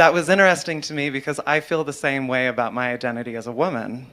that was interesting to me because I feel the same way about my identity as a woman.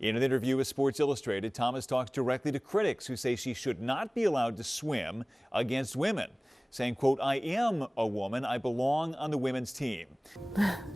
In an interview with Sports Illustrated, Thomas talks directly to critics who say she should not be allowed to swim against women, saying, quote, "I am a woman. I belong on the women's team."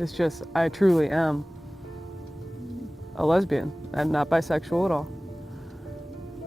It's just, I truly am a lesbian. I'm not bisexual at all.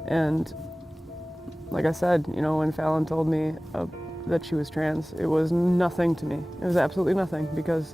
And like I said, you know, when Fallon told me that she was trans, it was nothing to me. It was absolutely nothing, because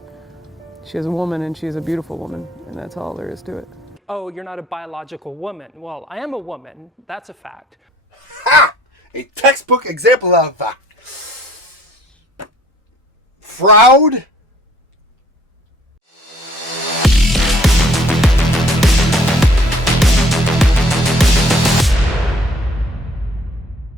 she is a woman and she's a beautiful woman, and that's all there is to it. Oh, you're not a biological woman. Well, I am a woman. That's a fact. Ha! A textbook example of fraud.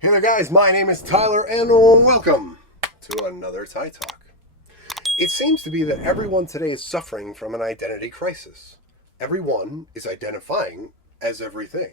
Hey there guys, my name is Tyler and welcome to another TyTalk. It seems to be that everyone today is suffering from an identity crisis. Everyone is identifying as everything.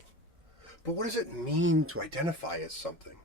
But what does it mean to identify as something?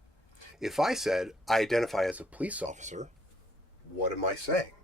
If I said I identify as a police officer, what am I saying?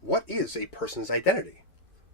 What is a person's identity?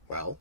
Well,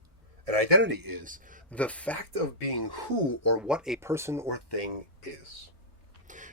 an identity is the fact of being who or what a person or thing is.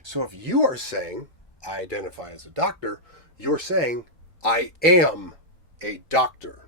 So if you are saying, I identify as a doctor, you're saying, I am a doctor.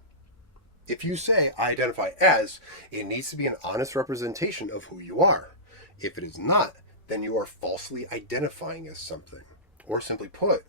If you say, I identify as, it needs to be an honest representation of who you are. If it is not, then you are falsely identifying as something. Or simply put,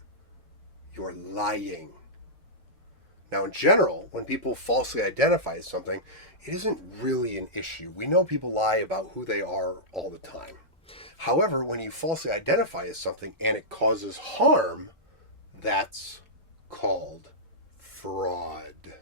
you're lying. Now in general, when people falsely identify as something, it isn't really an issue. We know people lie about who they are all the time. However, when you falsely identify as something and it causes harm, that's called fraud.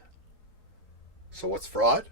So what's fraud?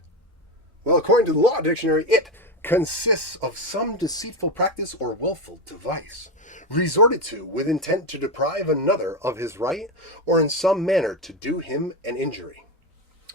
Well, according to the Law Dictionary, it consists of some deceitful practice or willful device, resorted to with intent to deprive another of his right or in some manner to do him an injury.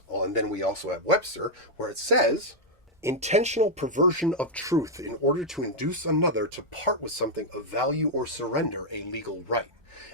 Oh, and then we also have Webster, where it says, intentional perversion of truth in order to induce another to part with something of value or surrender a legal right.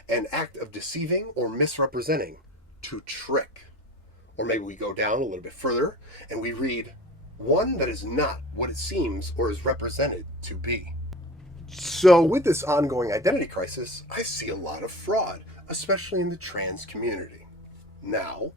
An act of deceiving or misrepresenting, to trick. Or maybe we go down a little bit further and we read, one that is not what it seems or is represented to be. So with this ongoing identity crisis, I see a lot of fraud, especially in the trans community. Now,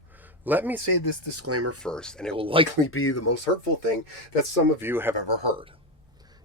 let me say this disclaimer first, and it will likely be the most hurtful thing that some of you have ever heard.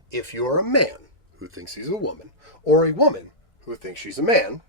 If you're a man who thinks he's a woman, or a woman who thinks she's a man,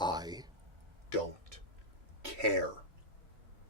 I don't care.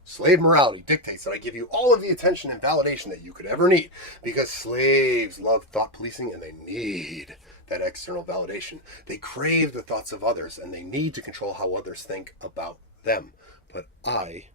Slave morality dictates that I give you all of the attention and validation that you could ever need, because slaves love thought policing and they need that external validation. They crave the thoughts of others and they need to control how others think about them. But I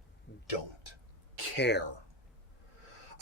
don't care.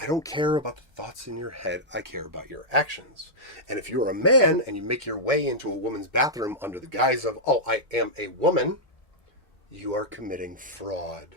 I don't care about the thoughts in your head. I care about your actions. And if you're a man and you make your way into a woman's bathroom under the guise of, oh, I am a woman, you are committing fraud.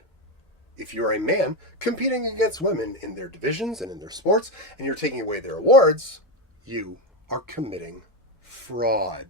If you're a man competing against women in their divisions and in their sports, and you're taking away their awards, you are committing fraud.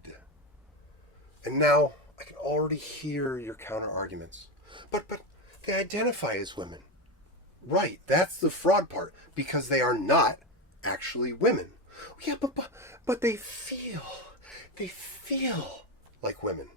And now I can already hear your counter arguments. But they identify as women. Right, that's the fraud part, because they are not actually women. Yeah, but they feel like women.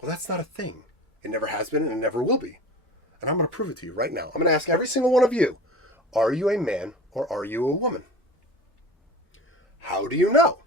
Well, that's not a thing. It never has been and it never will be. And I'm going to prove it to you right now. I'm going to ask every single one of you, are you a man or are you a woman? How do you know?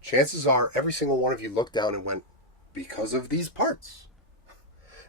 Chances are every single one of you looked down and went, because of these parts.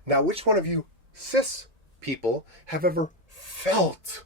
Now, which one of you cis people have ever felt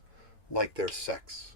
like they're sex?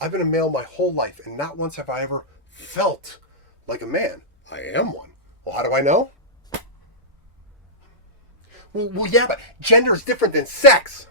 I've been a male my whole life, and not once have I ever felt like a man. I am one. Well, how do I know? Well, yeah, but gender is different than sex.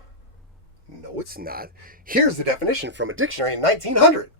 No, it's not. Here's the definition from a dictionary in 1900.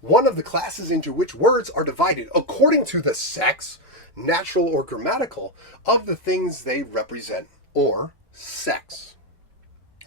One of the classes into which words are divided according to the sex, natural or grammatical, of the things they represent, or sex.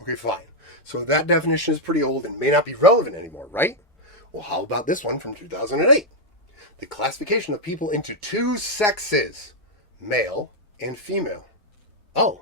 Okay, fine. So that definition is pretty old and may not be relevant anymore, right? Well, how about this one from 2008? the classification of people into two sexes, male and female. Oh,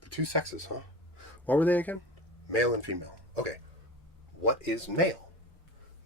the two sexes, huh? What were they again? Male and female. Okay. What is male?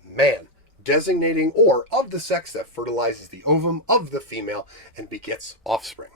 Man, designating or of the sex that fertilizes the ovum of the female and begets offspring.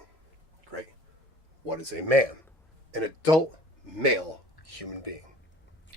Great. What is a man? An adult male human being.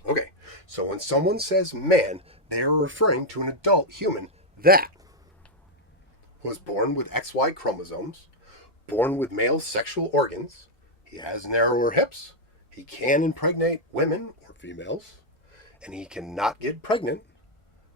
Okay, so when someone says man, they are referring to an adult human that was born with XY chromosomes, born with male sexual organs, he has narrower hips, he can impregnate women or females, and he cannot get pregnant,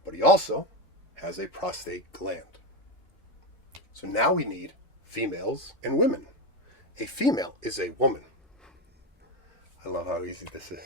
but he also has a prostate gland. So now we need females and women. A female is a woman. I love how easy this is.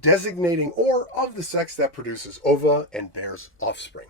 Designating or of the sex that produces ova and bears offspring.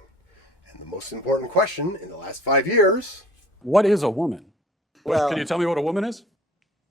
And the most important question in the last 5 years. What is a woman? Well, Can you tell me what a woman is?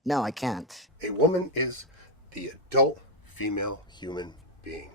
no, I can't. A woman is the adult female human being.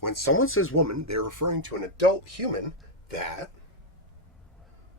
When someone says woman, they're referring to an adult human that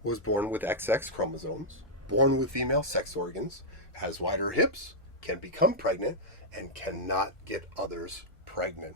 was born with XX chromosomes, born with female sex organs, has wider hips, can become pregnant, and cannot get others pregnant.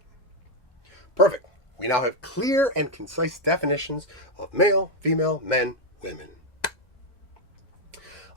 Perfect. We now have clear and concise definitions of male, female, men, women.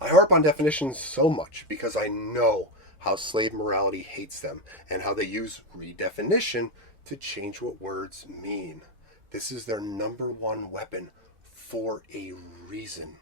I harp on definitions so much because I know how slave morality hates them and how they use redefinition to change what words mean. This is their number one weapon for a reason.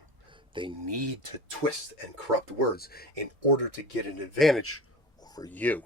They need to twist and corrupt words in order to get an advantage over you.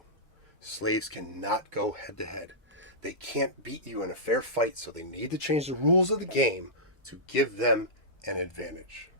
Slaves cannot go head to head. They can't beat you in a fair fight, so they need to change the rules of the game to give them an advantage.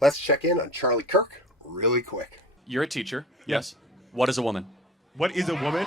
Let's check in on Charlie Kirk really quick. You're a teacher. Yes. What is a woman? What is a woman?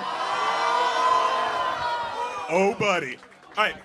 Oh, buddy. All right.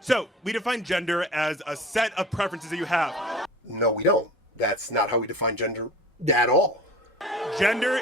So we define gender as a set of preferences that you have. No, we don't. That's not how we define gender at all. Gender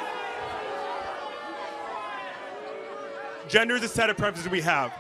is a set of preferences we have.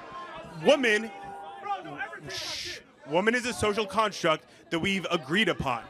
Woman is a social construct that we've agreed upon.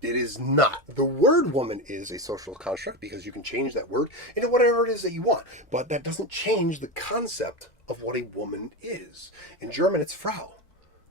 It is not. The word woman is a social construct because you can change that word into whatever it is that you want. But that doesn't change the concept of what a woman is. In German, it's Frau.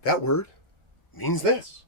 That word means this.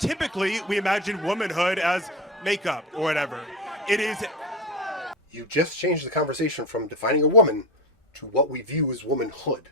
Typically, we imagine womanhood as makeup or whatever. It is. You just changed the conversation from defining a woman to what we view as womanhood.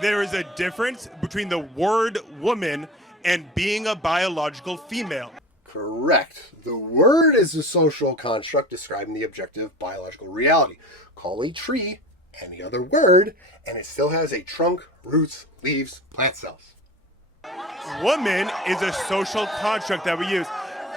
There is a difference between the word woman and being a biological female. Correct. The word is a social construct describing the objective biological reality. Call a tree any other word, and it still has a trunk, roots, leaves, plant cells. Woman is a social construct that we use.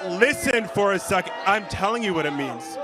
Listen for a second. I'm telling you what it means.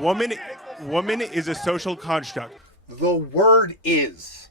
Woman is a social construct. The word is,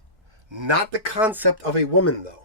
not the concept of a woman, though.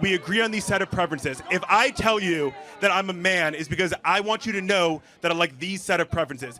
We agree on these set of preferences. If I tell you that I'm a man, it's because I want you to know that I like these set of preferences.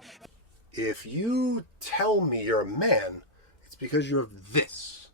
If you tell me you're a man, it's because you're this.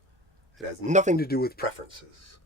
It has nothing to do with preferences.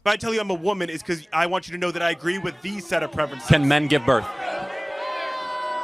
If I tell you I'm a woman, it's because I want you to know that I agree with these set of preferences. Can men give birth?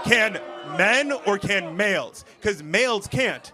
Can men or can males? Because males can't.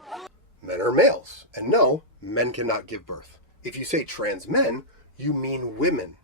Men are males, and no, men cannot give birth. If you say trans men, you mean women.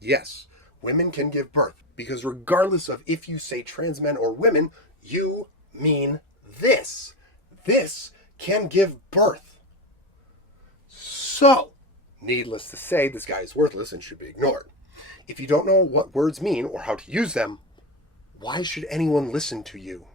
Yes, women can give birth, because regardless of if you say trans men or women, you mean this. This can give birth. So, needless to say, this guy is worthless and should be ignored. If you don't know what words mean or how to use them, why should anyone listen to you?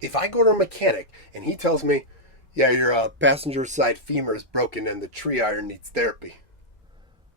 If I go to a mechanic and he tells me, yeah, your passenger side femur is broken and the tree iron needs therapy,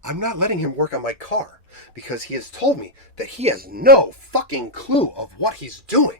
I'm not letting him work on my car because he has told me that he has no fucking clue of what he's doing.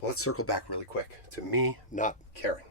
But let's circle back really quick to me not caring.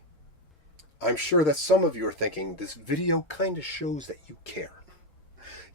I'm sure that some of you are thinking this video kind of shows that you care.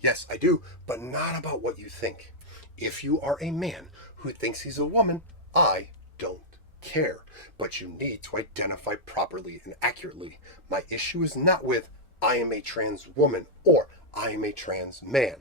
Yes, I do, but not about what you think. If you are a man who thinks he's a woman, I don't care. But you need to identify properly and accurately. My issue is not with I am a trans woman or I am a trans man.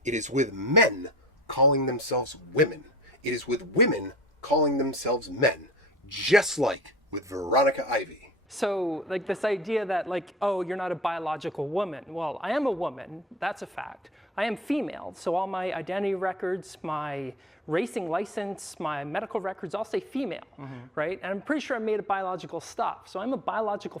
It is with men calling themselves women. It is with women calling themselves men, just like with Veronica Ivy. So like this idea that like, oh, you're not a biological woman. Well, I am a woman, that's a fact. I am female, so all my identity records, my racing license, my medical records all say female, right? And I'm pretty sure I made a biological stuff, so I'm a biological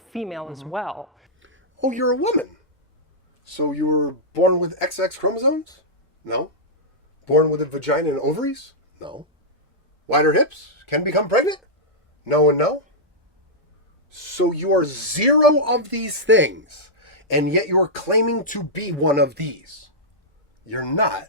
female as well. Oh, you're a woman. So you were born with XX chromosomes? No. Born with a vagina and ovaries? No. Wider hips? Can become pregnant? No and no. So you are zero of these things, and yet you're claiming to be one of these. You're not.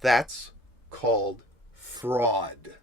That's called fraud.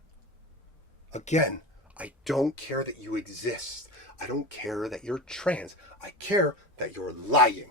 Again, I don't care that you exist. I don't care that you're trans. I care that you're lying.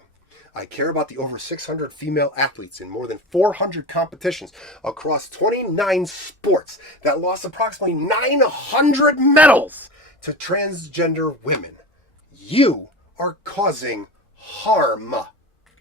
I care about the over 600 female athletes in more than 400 competitions across 29 sports that lost approximately 900 medals to transgender women. You are causing harm.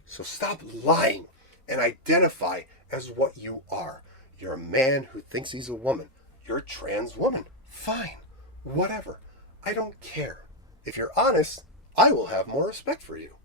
So stop lying and identify as what you are. You're a man who thinks he's a woman. You're a trans woman. Fine. Whatever. I don't care. If you're honest, I will have more respect for you.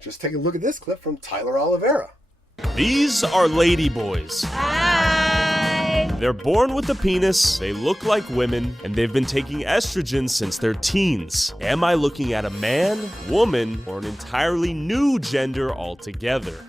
Just take a look at this clip from Tyler Oliveira. These are lady boys. Hi! They're born with a penis, they look like women, and they've been taking estrogen since their teens. Am I looking at a man, woman, or an entirely new gender altogether?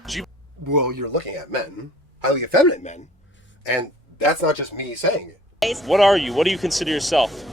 Well, you're looking at men, highly effeminate men, and that's not just me saying it. What are you? What do you consider yourself?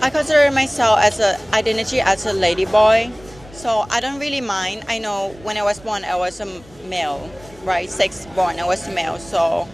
I consider myself as an identity as a lady boy. So I don't really mind. I know when I was born, I was a male, right? Sex born, I was a male. So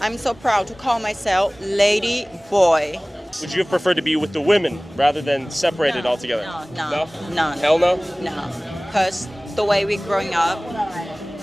I'm so proud to call myself lady boy. Would you have preferred to be with the women rather than separated altogether? No. Hell no? No. Because the way we're growing up,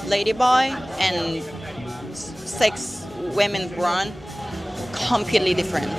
lady boy and sex women born, completely different.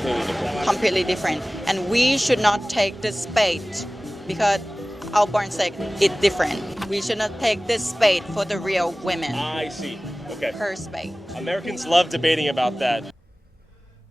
Completely different. And we should not take this bait because our born sex is different. We should not take this spade for the real women. I see. Okay. Her spade. Americans love debating about that.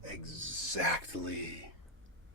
Exactly.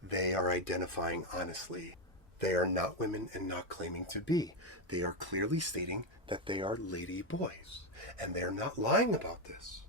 They are identifying honestly. They are not women and not claiming to be. They are clearly stating that they are lady boys. And they are not lying about this.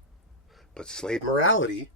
But slave morality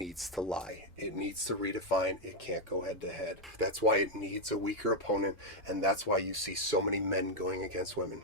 needs to lie. It needs to redefine. It can't go head to head. That's why it needs a weaker opponent, and that's why you see so many men going against women.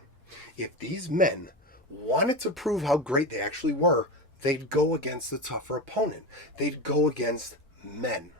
If these men wanted to prove how great they actually were, they'd go against the tougher opponent. They'd go against men.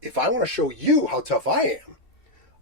If I want to show you how tough I am,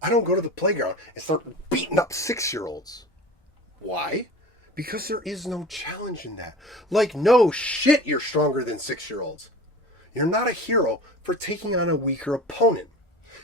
I don't go to the playground and start beating up 6-year-olds. Why? Because there is no challenge in that. Like, no shit, you're stronger than 6-year-olds. You're not a hero for taking on a weaker opponent.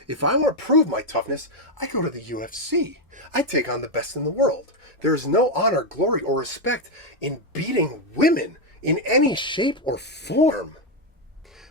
If I want to prove my toughness, I go to the UFC. I take on the best in the world. There is no honor, glory, or respect in beating women in any shape or form.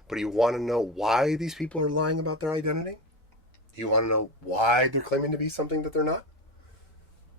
But you want to know why these people are lying about their identity? You want to know why they're claiming to be something that they're not?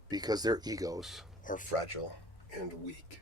Because their egos are fragile and weak.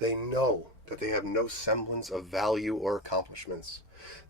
They know that they have no semblance of value or accomplishments.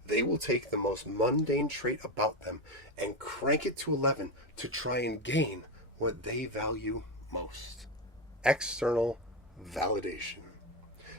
They will take the most mundane trait about them and crank it to 11 to try and gain what they value most. External validation.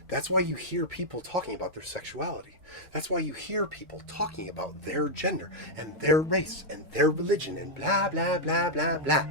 That's why you hear people talking about their sexuality. That's why you hear people talking about their gender and their race and their religion and blah, blah, blah, blah, blah.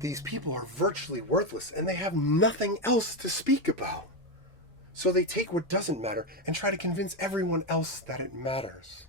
These people are virtually worthless and they have nothing else to speak about. So they take what doesn't matter and try to convince everyone else that it matters.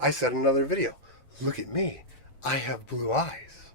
I said in another video, look at me, I have blue eyes.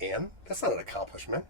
And that's not an accomplishment,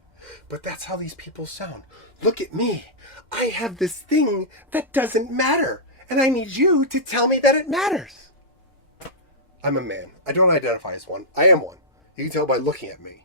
but that's how these people sound. Look at me, I have this thing that doesn't matter, and I need you to tell me that it matters. I'm a man. I don't identify as one. I am one. You can tell by looking at me.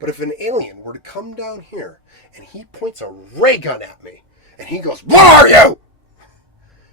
But if an alien were to come down here and he points a ray gun at me, and he goes, "What are you?"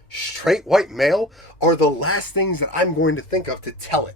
Straight white male are the last things that I'm going to think of to tell it.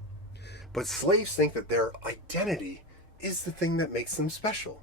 But slaves think that their identity is the thing that makes them special.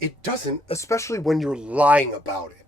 It doesn't, especially when you're lying about it.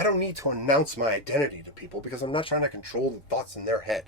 I don't need to announce my identity to people because I'm not trying to control the thoughts in their head.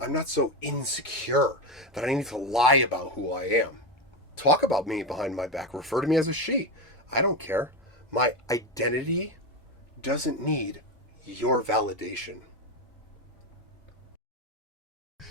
I'm not so insecure that I need to lie about who I am. Talk about me behind my back. Refer to me as a she. I don't care. My identity doesn't need your validation.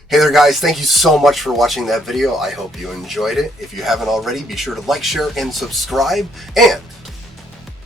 Hey there guys, thank you so much for watching that video. I hope you enjoyed it. If you haven't already, be sure to like, share, and subscribe. And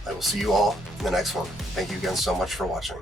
I will see you all in the next one. Thank you again so much for watching.